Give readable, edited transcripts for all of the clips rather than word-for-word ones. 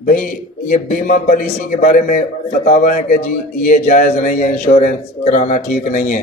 بھئی یہ بیمہ پالیسی کے بارے میں فتاوی ہے کہ جی یہ جائز نہیں ہے، انشورنس کرانا ٹھیک نہیں ہے،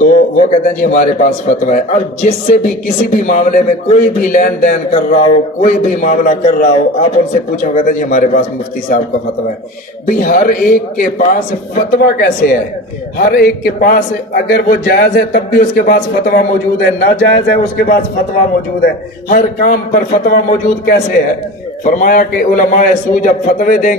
تو وہ کہتے ہیں جی ہمارے پاس فتویٰ ہے۔ اور جس سے بھی کسی بھی معاملے میں کوئی بھی لین دین کر رہا ہو، کوئی بھی معاملہ کر رہا ہو، آپ ان سے پوچھیں، کہتے ہیں جی ہمارے پاس مفتی صاحب کا فتویٰ ہے۔ بھی ہر ایک کے پاس فتویٰ کیسے ہے؟ ہر ایک کے پاس اگر وہ جائز ہے تب بھی اس کے پاس فتویٰ موجود ہے، ناجائز ہے اس کے پاس فتویٰ موجود ہے، ہر کام پر فتویٰ موجود کیسے ہے؟ فرمایا کہ علماء سو جب فتوے دیں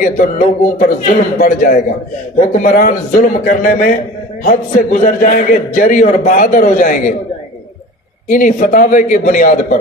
گے تو لوگوں پر ظلم بڑھ جائے گا، حکمران ظلم کرنے میں حد سے گزر جائیں گے، جری اور بہادر ہو جائیں گے۔ انہی فتاوے کی بنیاد پر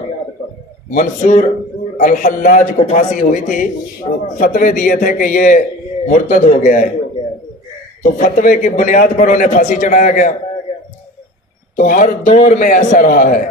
منصور الحلاج کو پھانسی ہوئی تھی، فتوے دیے تھے کہ یہ مرتد ہو گیا ہے، تو فتوے کی بنیاد پر انہیں پھانسی چڑھایا گیا۔ تو ہر دور میں ایسا رہا ہے۔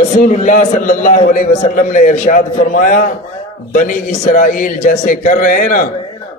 رسول اللہ صلی اللہ علیہ وسلم نے ارشاد فرمایا، بنی اسرائیل جیسے کر رہے ہیں نا،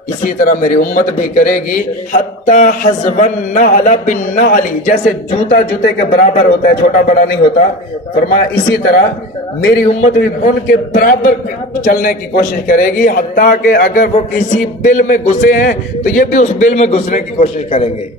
اسی طرح میری امت بھی کرے گی، حتی حذو النعل بالنعل، جیسے جوتا جوتے کے برابر ہوتا ہے، چھوٹا بڑا نہیں ہوتا، فرمایا اسی طرح میری امت بھی ان کے برابر چلنے کی کوشش کرے گی، حتیٰ کہ اگر وہ کسی بل میں گھسے ہیں تو یہ بھی اس بل میں گھسنے کی کوشش کریں گے۔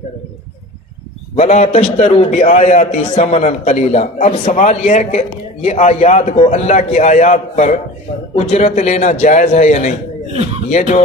وَلَا تَشْتَرُوا بِآيَاتِ ثَمَنًا قَلِيلًا۔ اب سوال یہ ہے کہ یہ آیات کو، اللہ کی آیات پر اجرت لینا جائز ہے یا نہیں؟ یہ جو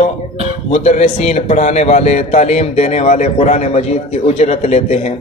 مدرسین، پڑھانے والے، تعلیم دینے والے قرآن مجید کی اجرت لیتے ہیں،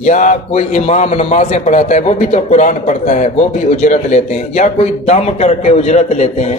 یا کوئی امام نمازیں پڑھاتا ہے وہ بھی تو قرآن پڑھتا ہے، وہ بھی اجرت لیتے ہیں، یا کوئی دم کر کے اجرت لیتے ہیں،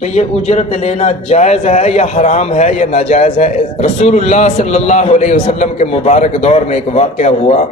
تو یہ اجرت لینا جائز ہے یا حرام ہے یا ناجائز ہے؟ رسول اللہ صلی اللہ علیہ وسلم کے مبارک دور میں ایک واقعہ ہوا۔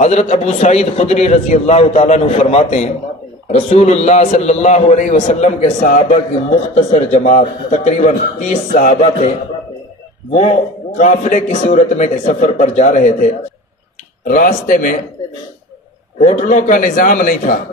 حضرت ابو سعید خدری رضی اللہ تعالیٰ عنہ فرماتے ہیں، رسول اللہ صلی اللہ علیہ وسلم کے صحابہ کی مختصر جماعت، تقریباً 30 صحابہ تھے، وہ قافلے کی صورت میں سفر پر جا رہے تھے۔ راستے میں ہوٹلوں کا نظام نہیں تھا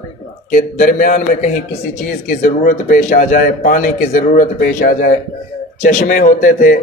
کہ درمیان میں کہیں کسی چیز کی ضرورت پیش آ جائے، پانی کی ضرورت پیش آ جائے، چشمے ہوتے تھے،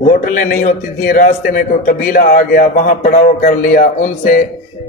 ہوٹلیں نہیں ہوتی تھیں، راستے میں کوئی قبیلہ آ گیا، وہاں پڑاؤ کر لیا، ان سے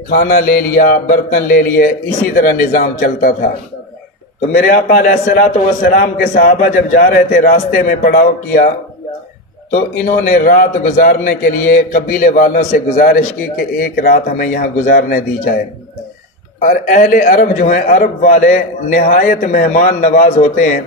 کھانا لے لیا، برتن لے لیے، اسی طرح نظام چلتا تھا۔ تو میرے آقا علیہ الصلوۃ والسلام کے صحابہ جب جا رہے تھے، راستے میں پڑاؤ کیا، تو انہوں نے رات گزارنے کے لیے قبیلے والوں سے گزارش کی کہ ایک رات ہمیں یہاں گزارنے دی جائے۔ اور اہل عرب جو ہیں، عرب والے نہایت مہمان نواز ہوتے ہیں،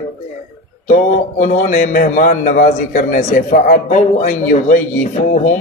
تو انہوں نے مہمان نوازی کرنے سے فَأَبَوْا أَن يُضَيِّفُوهُمْ،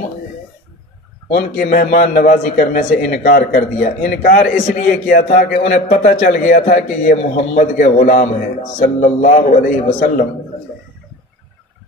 ان کی مہمان نوازی کرنے سے انکار کر دیا۔ انکار اس لیے کیا تھا کہ انہیں پتہ چل گیا تھا کہ یہ محمد کے غلام ہیں صلی اللہ علیہ وسلم۔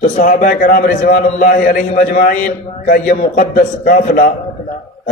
تو صحابہ کرام رضوان اللہ علیہم اجمعین کا یہ مقدس قافلہ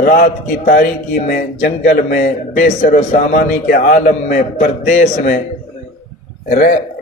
رات کی تاریکی میں، جنگل میں، بے سر و سامانی کے عالم میں، پردیس میں،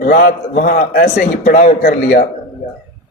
رات وہاں ایسے ہی پڑاؤ کر لیا،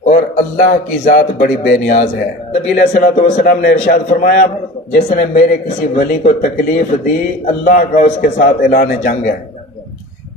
اور اللہ کی ذات بڑی بے نیاز ہے۔ نبی علیہ الصلوۃ والسلام نے ارشاد فرمایا، جس نے میرے کسی ولی کو تکلیف دی، اللہ کا اس کے ساتھ اعلان جنگ ہے۔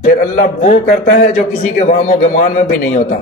پھر اللہ وہ کرتا ہے جو کسی کے وہم و گمان میں بھی نہیں ہوتا۔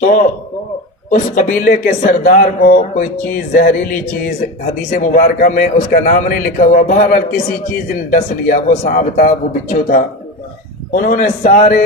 تو اس قبیلے کے سردار کو کوئی چیز، زہریلی چیز، حدیث مبارکہ میں اس کا نام نہیں لکھا ہوا، بہرحال کسی چیز نے ڈس لیا، وہ سانپ تھا، وہ بچھو تھا۔ انہوں نے سارے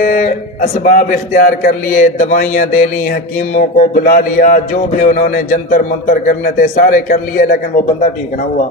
اسباب اختیار کر لیے، دوائیاں دے لی، حکیموں کو بلا لیا، جو بھی انہوں نے جنتر منتر کرنے تھے سارے کر لیے، لیکن وہ بندہ ٹھیک نہ ہوا۔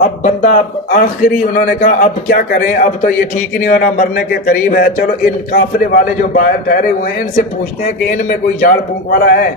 اب بندہ آخری انہوں نے کہا اب کیا کریں، اب تو یہ ٹھیک نہیں ہونا، مرنے کے قریب ہے، چلو ان قافلے والے جو باہر ٹھہرے ہوئے ہیں ان سے پوچھتے ہیں کہ ان میں کوئی جھاڑ پھونک والا ہے۔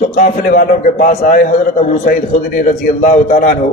تو قافلے والوں کے پاس آئے، حضرت ابو سعید خدری رضی اللہ تعالیٰ عنہ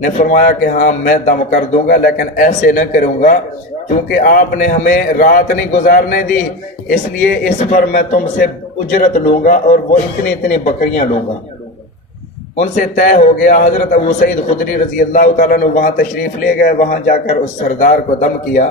نے فرمایا کہ ہاں میں دم کر دوں گا، لیکن ایسے نہ کروں گا، کیونکہ آپ نے ہمیں رات نہیں گزارنے دی، اس لیے اس پر میں تم سے اجرت لوں گا، اور وہ اتنی بکریاں لوں گا۔ ان سے طے ہو گیا۔ حضرت ابو سعید خدری رضی اللہ تعالیٰ نے وہاں تشریف لے گئے، وہاں جا کر اس سردار کو دم کیا،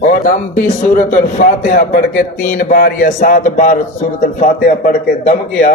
اور دم بھی سورۃ الفاتحہ پڑھ کے 3 بار یا 7 بار سورۃ الفاتحہ پڑھ کے دم کیا۔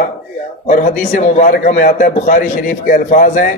اور حدیث مبارکہ میں آتا ہے، بخاری شریف کے الفاظ ہیں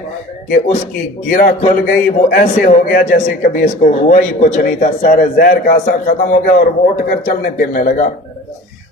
کہ اس کی گرہ کھل گئی، وہ ایسے ہو گیا جیسے کبھی اس کو ہوا ہی کچھ نہیں تھا، سارے زہر کا اثر ختم ہو گیا، اور وہ اٹھ کر چلنے پھرنے لگا۔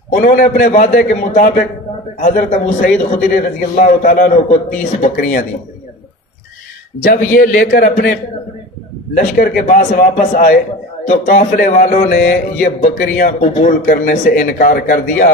انہوں نے اپنے وعدے کے مطابق حضرت ابو سعید خدری رضی اللہ تعالیٰ عنہ کو 30 بکریاں دی۔ جب یہ لے کر اپنے لشکر کے پاس واپس آئے تو قافلے والوں نے یہ بکریاں قبول کرنے سے انکار کر دیا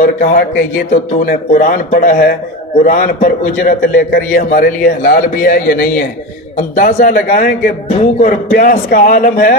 اور کہا کہ یہ تو نے قرآن پڑھا ہے، قرآن پر اجرت لے کر یہ ہمارے لیے حلال بھی ہے یہ نہیں ہے۔ اندازہ لگائیں کہ بھوک اور پیاس کا عالم ہے،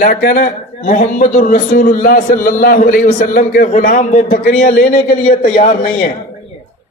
لیکن محمد الرسول اللہ صلی اللہ علیہ وسلم کے غلام وہ بکریاں لینے کے لیے تیار نہیں ہیں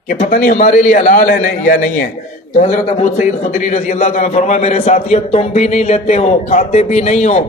کہ پتہ نہیں ہمارے لیے حلال ہے یا نہیں ہے۔ تو حضرت ابو سعید خدری رضی اللہ تعالیٰ فرمایا میرے ساتھیو تم بھی نہیں لیتے ہو، کھاتے بھی نہیں ہو،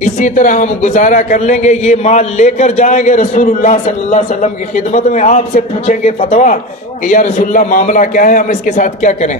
اسی طرح ہم گزارا کر لیں گے، یہ مال لے کر جائیں گے رسول اللہ صلی اللہ علیہ وسلم کی خدمت میں، آپ سے پوچھیں گے فتویٰ کہ یا رسول اللہ معاملہ کیا ہے، ہم اس کے ساتھ کیا کریں۔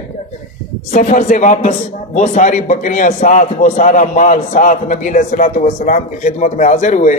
سفر سے واپس وہ ساری بکریاں ساتھ، وہ سارا مال ساتھ نبی علیہ الصلوۃ والسلام کی خدمت میں حاضر ہوئے۔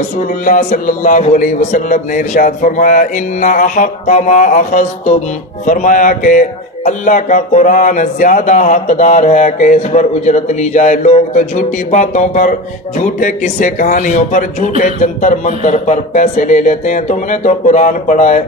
رسول اللہ صلی اللہ علیہ وسلم نے ارشاد فرمایا ان احق ما اخذتم، فرمایا کہ اللہ کا قرآن زیادہ حقدار ہے کہ اس پر اجرت لی جائے۔ لوگ تو جھوٹی باتوں پر، جھوٹے قصے کہانیوں پر، جھوٹے جنتر منتر پر پیسے لے لیتے ہیں، تم نے تو قرآن پڑھا ہے،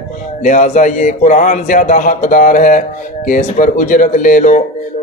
لہٰذا یہ قرآن زیادہ حقدار ہے کہ اس پر اجرت لے لو۔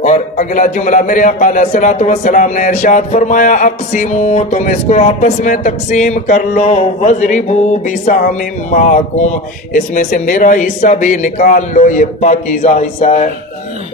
اور اگلا جملہ میرے آقا علیہ الصلوۃ والسلام نے ارشاد فرمایا اقسموا، تم اس کو آپس میں تقسیم کر لو، وَاضْرِبُوا بِسَهْمٍ مَّعَكُمْ، اس میں سے میرا حصہ بھی نکال لو، یہ پاکیزہ حصہ ہے۔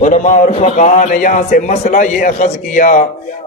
علماء اور فقہاء نے یہاں سے مسئلہ یہ اخذ کیا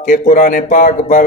کہ قرآن پاک پر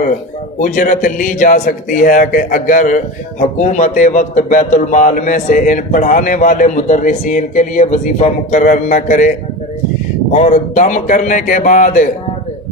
اجرت لی جا سکتی ہے کہ اگر حکومت وقت بیت المال میں سے ان پڑھانے والے مدرسین کے لیے وظیفہ مقرر نہ کرے، اور دم کرنے کے بعد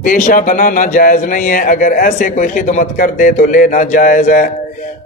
پیشہ بنانا جائز نہیں ہے، اگر ایسے کوئی خدمت کر دے تو لینا جائز ہے۔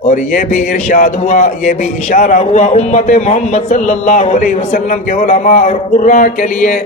اور یہ بھی ارشاد ہوا، یہ بھی اشارہ ہوا امت محمد صلی اللہ علیہ وسلم کے علماء اور قراء کے لیے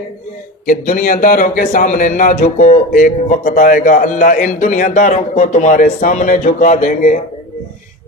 کہ دنیا داروں کے سامنے نہ جھکو، ایک وقت آئے گا اللہ ان دنیا داروں کو تمہارے سامنے جھکا دیں گے۔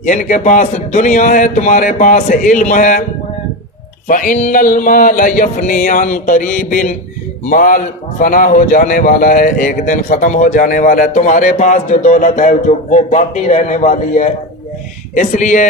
ان کے پاس دنیا ہے، تمہارے پاس علم ہے۔ فَإِنَّ الْمَالَ يَفْنِي عَنْ قَرِيبٍ، مال فنا ہو جانے والا ہے، ایک دن ختم ہو جانے والا ہے، تمہارے پاس جو دولت ہے جو وہ باقی رہنے والی ہے۔ اس لیے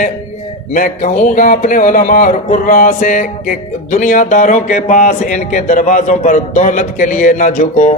میں کہوں گا اپنے علماء اور قراء سے کہ دنیا داروں کے پاس ان کے دروازوں پر دولت کے لیے نہ جھکو،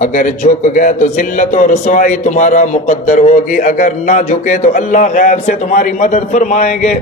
اگر جھک گئے تو ذلت و رسوائی تمہارا مقدر ہوگی، اگر نہ جھکے تو اللہ غیب سے تمہاری مدد فرمائیں گے۔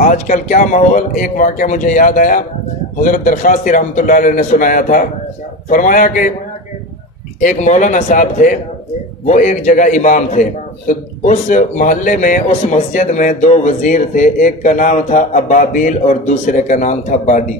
آج کل کیا ماحول، ایک واقعہ مجھے یاد آیا، حضرت درخواستی رحمۃ اللہ علیہ نے سنایا تھا، فرمایا کہ ایک مولانا صاحب تھے، وہ ایک جگہ امام تھے، تو اس محلے میں، اس مسجد میں دو وزیر تھے، ایک کا نام تھا ابابیل اور دوسرے کا نام تھا باڈی۔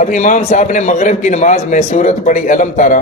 اب امام صاحب نے مغرب کی نماز میں سورت پڑھی علم تارا،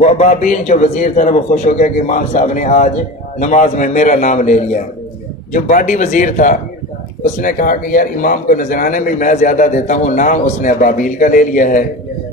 وہ ابابیل جو وزیر تھا نا وہ خوش ہو گیا کہ امام صاحب نے آج نماز میں میرا نام لے لیا۔ جو باڈی وزیر تھا اس نے کہا کہ یار امام کو نذرانے میں میں زیادہ دیتا ہوں، نام اس نے ابابیل کا لے لیا ہے۔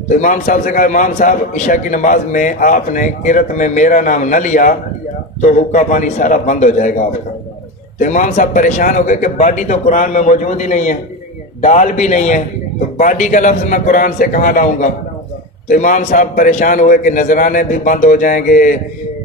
تو امام صاحب سے کہا امام صاحب عشاء کی نماز میں آپ نے قرات میں میرا نام نہ لیا تو حقہ پانی سارا بند ہو جائے گا آپ کا۔ تو امام صاحب پریشان ہو گئے کہ باڈی تو قرآن میں موجود ہی نہیں ہے، ڈال بھی نہیں ہے، تو باڈی کا لفظ میں قرآن سے کہاں لاؤں گا؟ تو امام صاحب پریشان ہوئے کہ نذرانے بھی بند ہو جائیں گے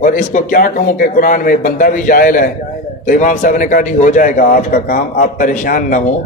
اور اس کو کیا کہوں کہ قرآن میں بندہ بھی جائل ہے۔ تو امام صاحب نے کہا جی ہو جائے گا آپ کا کام، آپ پریشان نہ ہوں،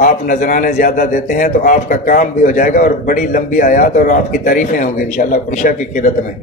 آپ نذرانے زیادہ دیتے ہیں تو آپ کا کام بھی ہو جائے گا اور بڑی لمبی آیات اور آپ کی تعریفیں ہوں گی انشاءاللہ عشاء کی قرات میں۔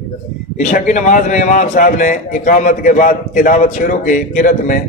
عشاء کی نماز میں امام صاحب نے اقامت کے بعد تلاوت شروع کی، قرات میں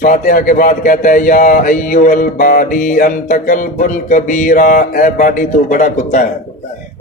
فاتحہ کے بعد کہتا ہے یا ایھا الباڈی انت کلب کبیرہ، اے باڈی تو بڑا کتا ہے،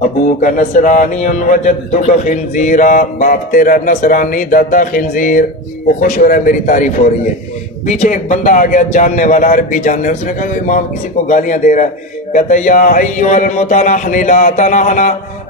ابو کا نصرانی وجدک خنزیرا، باپ تیرا نصرانی دادا خنزیر۔ وہ خوش ہو رہا ہے، میری تعریف ہو رہی ہے۔ پیچھے ایک بندہ آ گیا جاننے والا، عربی جاننے، اس نے کہا امام کسی کو گالیاں دے رہا ہے، کہتا ہے یا ایھا المتنحن لا تنحنا،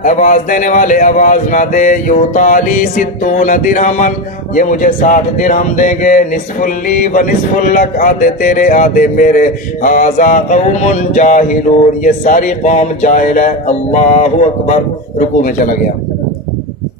آواز دینے والے آواز نہ دے، یؤتی لی 60 درہما، یہ مجھے 60 درہم دیں گے، نصف لی و نصف لک، آدھے تیرے آدھے میرے، ھذا قوم جاہلون، یہ ساری قوم جاہل ہے۔ اللہ اکبر، رکوع میں چلا گیا،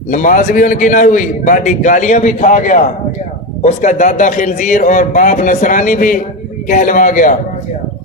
نماز بھی ان کی نہ ہوئی، باڈی گالیاں بھی کھا گیا، اس کا دادا خنزیر اور باپ نصرانی بھی کہلوا گیا۔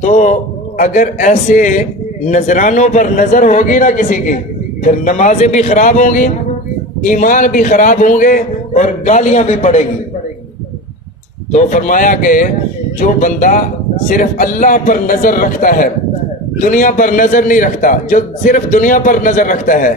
تو اگر ایسے نذرانوں پر نظر ہوگی نا کسی کی، پھر نمازیں بھی خراب ہوں گی، ایمان بھی خراب ہوں گے اور گالیاں بھی پڑے گی۔ تو فرمایا کہ جو بندہ صرف اللہ پر نظر رکھتا ہے، دنیا پر نظر نہیں رکھتا، جو صرف دنیا پر نظر رکھتا ہے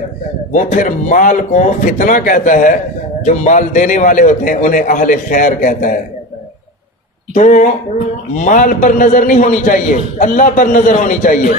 وہ پھر مال کو فتنہ کہتا ہے، جو مال دینے والے ہوتے ہیں انہیں اہل خیر کہتا ہے۔ تو مال پر نظر نہیں ہونی چاہیے، اللہ پر نظر ہونی چاہیے۔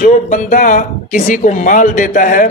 جو بندہ کسی کو مال دیتا ہے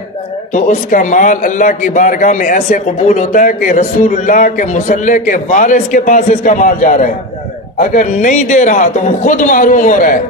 تو اس کا مال اللہ کی بارگاہ میں ایسے قبول ہوتا ہے کہ رسول اللہ کے مصلی کے وارث کے پاس اس کا مال جا رہا ہے۔ اگر نہیں دے رہا تو وہ خود محروم ہو رہا ہے۔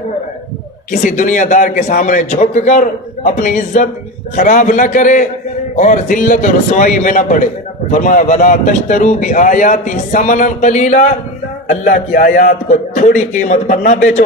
کسی دنیا دار کے سامنے جھک کر اپنی عزت خراب نہ کرے اور ذلت و رسوائی میں نہ پڑے۔ فرمایا وَلَا تَشْتَرُوا بِآيَاتِ ثَمَنًا قَلِيلًا، اللہ کی آیات کو تھوڑی قیمت پر نہ بیچو۔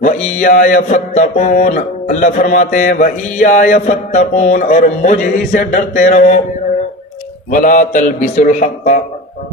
وَإِيَّايَ فَاتَّقُونَ، اللہ فرماتے ہیں وَإِيَّايَ فَاتَّقُونَ، اور مجھ ہی سے ڈرتے رہو۔ وَلَا تَلْبِسُوا الْحَقَّ،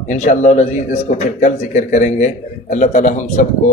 انشاءاللہ العزیز اس کو پھر کل ذکر کریں گے۔ اللہ تعالی ہم سب کو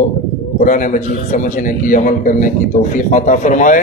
قرآن مجید سمجھنے کی، عمل کرنے کی توفیق عطا فرمائے،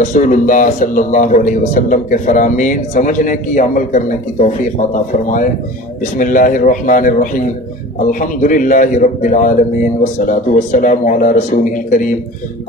رسول اللہ صلی اللہ علیہ وسلم کے فرامین سمجھنے کی، عمل کرنے کی توفیق عطا فرمائے۔ بسم اللہ الرحمن الرحیم، الحمدللہ رب العالمین، والصلاة والسلام علی رسولہ الکریم،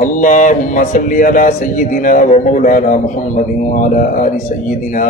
اللہم صلی علی سیدنا و مولانا محمد وعلی آل سیدنا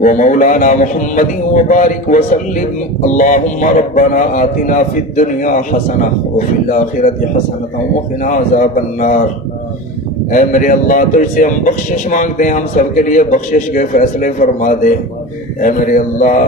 ومولانا محمد وبارک وسلم، اللہم ربنا آتنا فی الدنیا حسنہ وفی الآخرۃ حسنۃ وقنا عذاب النار۔ اے میرے اللہ تجھ سے ہم بخشش مانگتے ہیں، ہم سب کے لیے بخشش کے فیصلے فرما دے۔ اے میرے اللہ،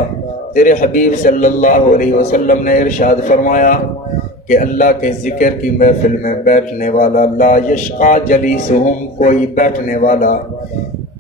تیرے حبیب صلی اللہ علیہ وسلم نے ارشاد فرمایا کہ اللہ کے ذکر کی محفل میں بیٹھنے والا لا یشقا جلیسہم، کوئی بیٹھنے والا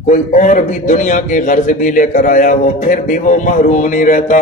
کوئی اور بھی دنیا کی غرض بھی لے کر آیا ہو پھر بھی وہ محروم نہیں رہتا۔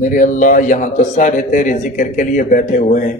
میرے اللہ یہاں تو سارے تیرے ذکر کے لیے بیٹھے ہوئے ہیں،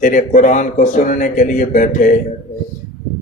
تیرے قرآن کو سننے کے لیے بیٹھے،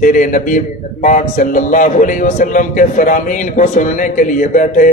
تیرے نبی پاک صلی اللہ علیہ وسلم کے فرامین کو سننے کے لیے بیٹھے۔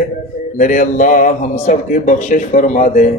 میرے اللہ ہم سب کی بخشش فرما دے،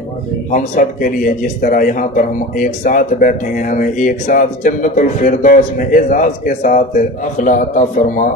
ہم سب کے لیے جس طرح یہاں پر ہم ایک ساتھ بیٹھے ہیں ہمیں ایک ساتھ جنت الفردوس میں اعزاز کے ساتھ اخلا عطا فرما۔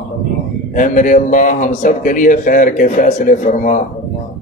اے میرے اللہ ہم سب کے لیے خیر کے فیصلے فرما،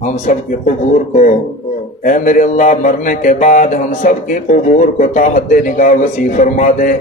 ہم سب کی قبور کو، اے میرے اللہ مرنے کے بعد ہم سب کی قبور کو تا حد نگاہ وسیع فرما دے۔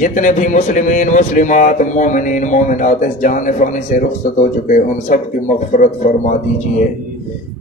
جتنے بھی مسلمین مسلمات مومنین مومنات اس جہان فانی سے رخصت ہو چکے ان سب کی مغفرت فرما دیجئے۔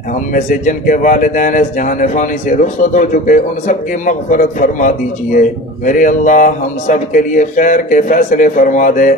ہم میں سے جن کے والدین اس جہان فانی سے رخصت ہو چکے ان سب کی مغفرت فرما دیجئے۔ میرے اللہ ہم سب کے لیے خیر کے فیصلے فرما دے،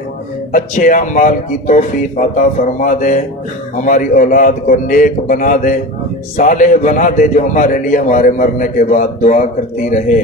اچھے اعمال کی توفیق عطا فرما دے، ہماری اولاد کو نیک بنا دے، صالح بنا دے، جو ہمارے لیے ہمارے مرنے کے بعد دعا کرتی رہے۔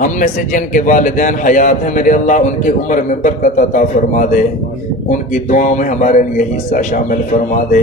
ہم میں سے جن کے والدین حیات ہیں میرے اللہ ان کی عمر میں برکت عطا فرما دے، ان کی دعاؤں میں ہمارے لیے حصہ شامل فرما دے،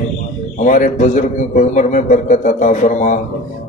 ہمارے بزرگوں کو عمر میں برکت عطا فرما۔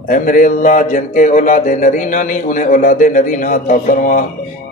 اے میرے اللہ جن کے اولاد نرینہ نہیں انہیں اولاد نرینہ عطا فرما،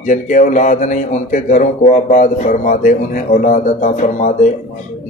جن کے اولاد نہیں ان کے گھروں کو آباد فرما دے، انہیں اولاد عطا فرما دے،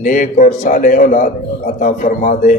نیک اور صالح اولاد عطا فرما دے۔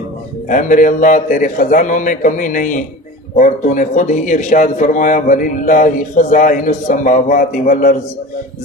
اے میرے اللہ تیرے خزانوں میں کمی نہیں، اور تو نے خود ہی ارشاد فرمایا وَلِلَّهِ خَزَائِنُ السَّمَاوَاتِ وَالْأَرْضِ،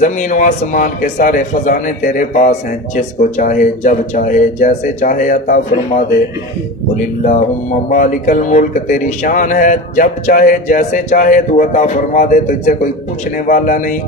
زمین و آسمان کے سارے خزانے تیرے پاس ہیں، جس کو چاہے جب چاہے جیسے چاہے عطا فرما دے۔ قُلِ اللَّهُمَّ مَالِكَ الْمُلْكِ، تیری شان ہے جب چاہے جیسے چاہے تو عطا فرما دے، تجھ سے کوئی پوچھنے والا نہیں،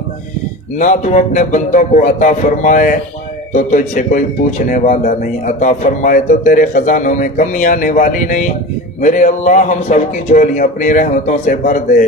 نہ تو اپنے بندوں کو عطا فرمائے تو تجھ سے کوئی پوچھنے والا نہیں، عطا فرمائے تو تیرے خزانوں میں کمی آنے والی نہیں۔ میرے اللہ ہم سب کی جھولیاں اپنی رحمتوں سے بھر دے۔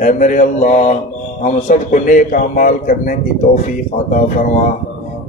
اے میرے اللہ ہم سب کو نیک اعمال کرنے کی توفیق عطا فرما،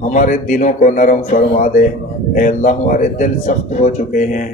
ہمارے دلوں کو نرم فرما دے۔ اے اللہ ہمارے دل سخت ہو چکے ہیں،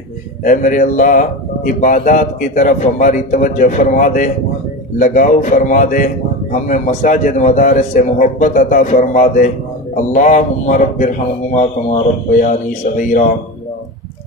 اے میرے اللہ عبادات کی طرف ہماری توجہ فرما دے، لگاؤ فرما دے، ہمیں مساجد مدارس سے محبت عطا فرما دے۔ اللہم رب ارحمہما کما ربیانی صغیرا،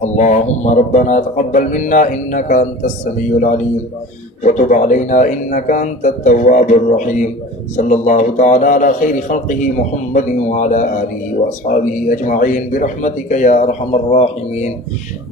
اللہم ربنا تقبل منا انک انت السمیع العلیم وتب علینا انک انت التواب الرحیم۔ صلی اللہ تعالی علی خیر خلقہ محمد وعلی آلہ واصحابہ اجمعین برحمتک یا ارحم الراحمین۔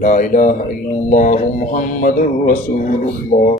لا الہ الا اللہ محمد رسول اللہ۔